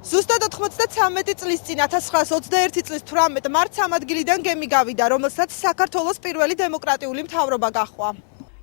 ზუსტად 93 წლის წინ 1921 წლის 18 მარტს ამ ადგილიდან გემი გავიდა, რომელსაც საქართველოს პირველი დემოკრატიული მთავრობა გაჰყვა.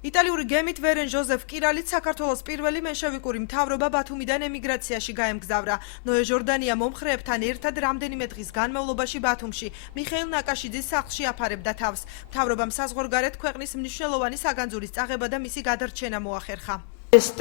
იტალიური გემით ვერენ ჟოზეფ კირალიც საქართველოს პირველი მენშევიკური მთავრობა ბათუმიდან ემიგრაციაში გაემგზავრა. ნოე ჟორდანია მომხრეებთან ერთად რამდენიმე დღის განმავლობაში ბათუმში მიხეილ ნაკაშიძის სახლში აფარებდა თავს. მთავრობამ საზღვარგარეთ ქვეყნის მნიშვნელოვანი საგანძურის წაღება და მისი გადარჩენა მოახერხა. ეს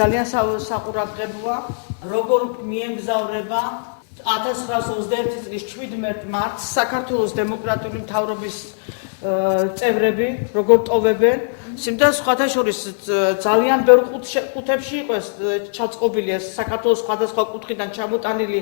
ძალიან საყურადღებოა, როგორ მიემგზავრება 1921 წლის 17 მარტს საქართველოს დემოკრატიული მთავრობის წევრები, როგორ ტოვებენ. სიმდიდრე სხვათა შორის ძალიან ბევრ ყუთებში იყო ეს ჩაწყობილი, ეს საქართველოს სხვადასხვა კუთხიდან ჩამოტანილი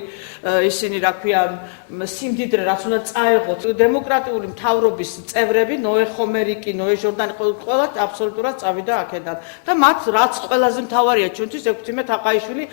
ისინი, რა ქვია, სიმდიდრე, რაც უნდა წაეღოთ. დემოკრატიული მთავრობის წევრები, ნოე ხომერიკი, ნოე ჟორდანი, ყველა აბსოლუტურად წავიდა აქედან. და მათ რაც ყველაზე მთავარია ჩვენთვის ექვთიმე თაყაიშვილი,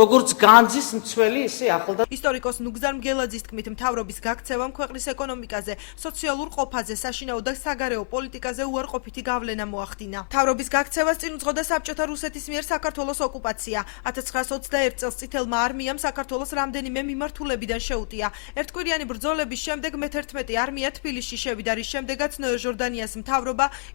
როგორც განძის მცველი ისე ახლდა. ისტორიკოს ნუგზარ მგელაძის თქმით, მთავრობის გაქცევამ ქვეყნის ეკონომიკაზე, სოციალურ ყოფაზე, საშინაო და საგარეო პოლიტიკაზე უარყოფითი გავლენა მოახდინა. მთავრობის გაქცევას წინ უძღოდა საბჭოთა რუსეთის მიერ საქართველოს ოკუპაცია. 1921 წელს წითელმა არმიამ საქართველოს რამდენიმე მიმართულებიდან შეუტია. ერთკვირიანი ბრძოლების შემდეგ მე-11 არმია თბილისში შევიდა, რის შემდეგაც ნოე ჟორდანიას მთავრობა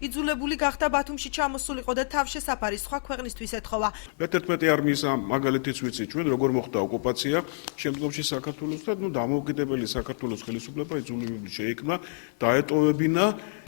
იძულებული გახდა ბათუმში ჩამოსულიყო და თავშესაფარი სხვა ქვეყნისთვის ეთხოვა. მე-11 არმიის მაგალითიც ვიცი ჩვენ, როგორ მოხდა ოკუპაცია შემდგომში საქართველოს და დამოუკიდებელი საქართველოს ხელისუფლება იძულებული შეიქმნა დაეტოვებინა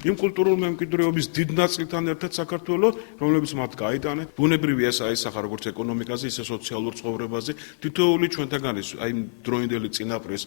იმ კულტურულ მემკვიდრეობის დიდ ნაწილთან ერთად საქართველოს, რომლებიც მათ გაიტანეთ. ბუნებრივია ეს აისახა როგორც ეკონომიკაზე, ისე სოციალურ ცხოვრებაზე. თითოეული ჩვენთაგანის აი დროინდელი წინაპრის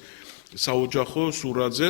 საოჯახო სურაძე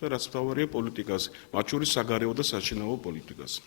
და რაც მთავარია პოლიტიკაზე, მათ შორის საგარეო და საშინაო პოლიტიკაზე.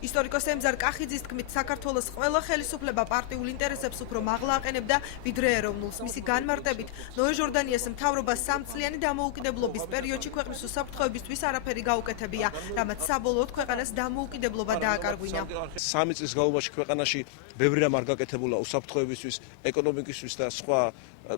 ისტორიკოს ემზარ კახიძის თქმით, საქართველოს ყველა ხელისუფლება პარტიულ ინტერესებს უფრო მაღლა აყენებდა ვიდრე ეროვნულს. მისი განმარტებით, ნოე ჟორდანიას მთავრობას სამწლიანი დამოუკიდებლობის პერიოდში ქვეყნის უსაფრთხოებისთვის არაფერი გაუკეთებია, რამაც საბოლოოდ ქვეყანას დამოუკიდებლობა დააკარგვინა. 3 წლის განმავლობაში ქვეყანაში ბევრი რამ არ გაკეთებულა უსაფრთხოებისთვის, ეკონომიკისთვის და სხვა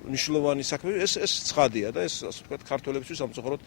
მნიშვნელოვანი საქმეები. ეს ცხადია და ეს ასე ვთქვათ ქართველებისთვის სამწუხაროდ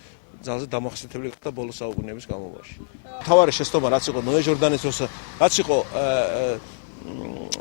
ძალზე დამახასიათებელი გახდა ბოლო საუკუნეების განმავლობაში. მთავარი შეცდომა რაც იყო ნოე ჟორდანის დროს, რაც იყო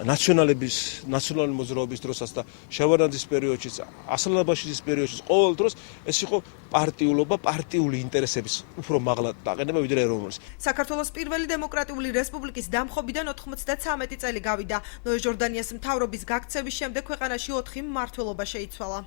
ნაციონალური მოძრაობის დროსაც და შევარდნაძის პერიოდშიც, ასლანაბაშიძის პერიოდშიც, ყოველ დროს ეს იყო პარტიულობა, პარტიული ინტერესების უფრო მაღლა დაყენება ვიდრე ეროვნულის. საქართველოს პირველი დემოკრატიული რესპუბლიკის დამხობიდან 93 წელი გავიდა. ნოე ჟორდანიას მთავრობის გაქცევის შემდეგ ქვეყანაში 4 მმართველობა შეიცვალა.